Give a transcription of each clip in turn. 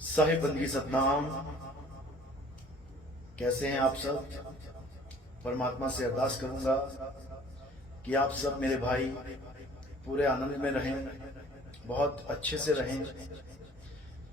साहिब बंदगी सतनाम। कैसे हैं आप सब? परमात्मा से अरदास करूंगा कि आप सब मेरे भाई पूरे आनंद में रहें, बहुत अच्छे से रहें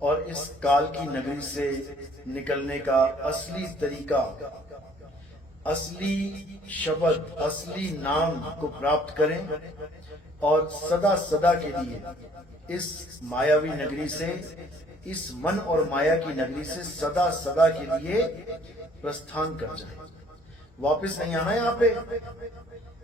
और इस काल की नगरी से निकलने का असली तरीका, असली शब्द, असली नाम को प्राप्त करें और सदा सदा के लिए इस मायावी नगरी से, इस मन और माया की नगरी से सदा सदा के लिए प्रस्थान कर जाए। वापस नहीं आना यहाँ पे,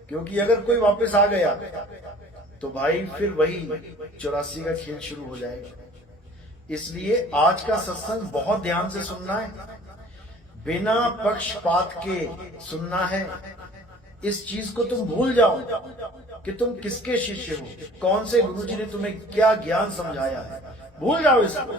क्योंकि अगर कोई वापस आ गया तो भाई फिर वही 84 का खेल शुरू हो जाएगा। इसलिए आज का सत्संग बहुत ध्यान से सुनना है, बिना पक्षपात के सुनना है। इस चीज को तुम भूल जाओ कि तुम किसके शिष्य हो, कौन से गुरु जी ने तुम्हें क्या ज्ञान समझाया है, भूल जाओ इसको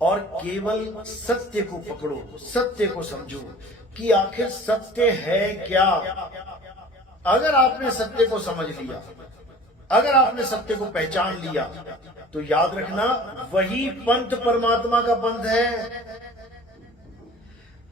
और केवल सत्य को पकड़ो, सत्य को समझो कि आखिर सत्य है क्या। अगर आपने सत्य को समझ लिया, अगर आपने सत्य को पहचान लिया, तो याद रखना वही पंथ परमात्मा का पंथ है।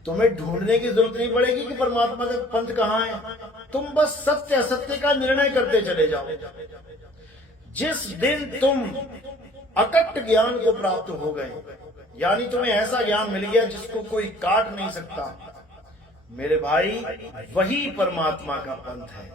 तुम्हें ढूंढने की जरूरत नहीं पड़ेगी कि परमात्मा का पंथ कहां है। तुम बस सत्य असत्य का निर्णय करते चले जाओ। जिस दिन तुम अकट्ट ज्ञान को प्राप्त हो गए, यानी तुम्हें ऐसा ज्ञान मिल गया जिसको कोई काट नहीं सकता, मेरे भाई वही परमात्मा का पंथ है।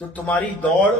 तो तुम्हारी दौड़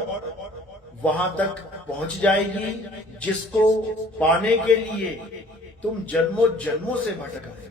वहां तक पहुंच जाएगी जिसको पाने के लिए तुम जन्मों जन्मों से भटक रहे हो।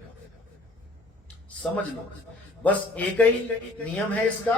समझ लो, बस एक ही नियम है इसका,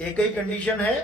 एक ही कंडीशन है,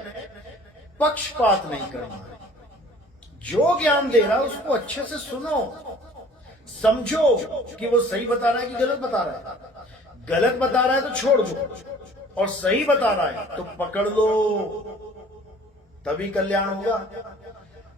पक्षपात नहीं करना। जो ज्ञान दे रहा है उसको अच्छे से सुनो, समझो कि वो सही बता रहा है कि गलत बता रहा है। गलत बता रहा है तो छोड़ दो, और सही बता रहा है तो पकड़ लो, तभी कल्याण होगा।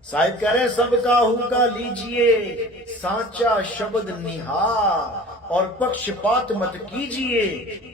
साहिब कह रहे हैं सबका हुक्का लीजिए, साचा शब्द निहार, और पक्षपात मत कीजिए,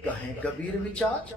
कहें कबीर विचार।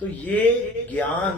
तो ये ज्ञान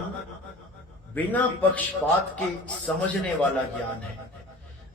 बिना पक्षपात के समझने वाला ज्ञान है।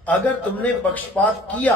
अगर तुमने पक्षपात किया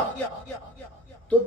तो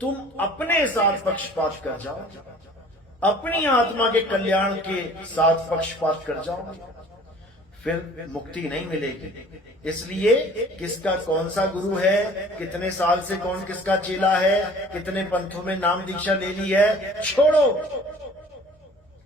तुम अपने साथ पक्षपात कर जाओ, अपनी आत्मा के कल्याण के साथ पक्षपात कर जाओ, फिर मुक्ति नहीं मिलेगी। इसलिए किसका कौन सा गुरु है, कितने साल से कौन किसका चेला है, कितने पंथों में नाम दीक्षा ले ली है, छोड़ो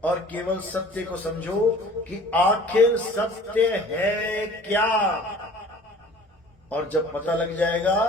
और केवल सत्य को समझो कि आखिर सत्य है क्या। और जब पता लग जाएगा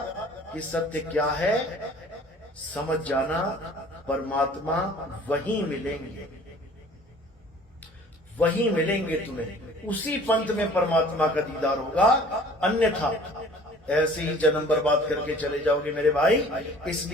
कि सत्य क्या है, समझ जाना परमात्मा वहीं मिलेंगे, वहीं मिलेंगे तुम्हें। उसी पंथ में परमात्मा का दीदार होगा, अन्यथा ऐसे ही जन्म बर्बाद करके चले जाओगे मेरे भाई। इसलिए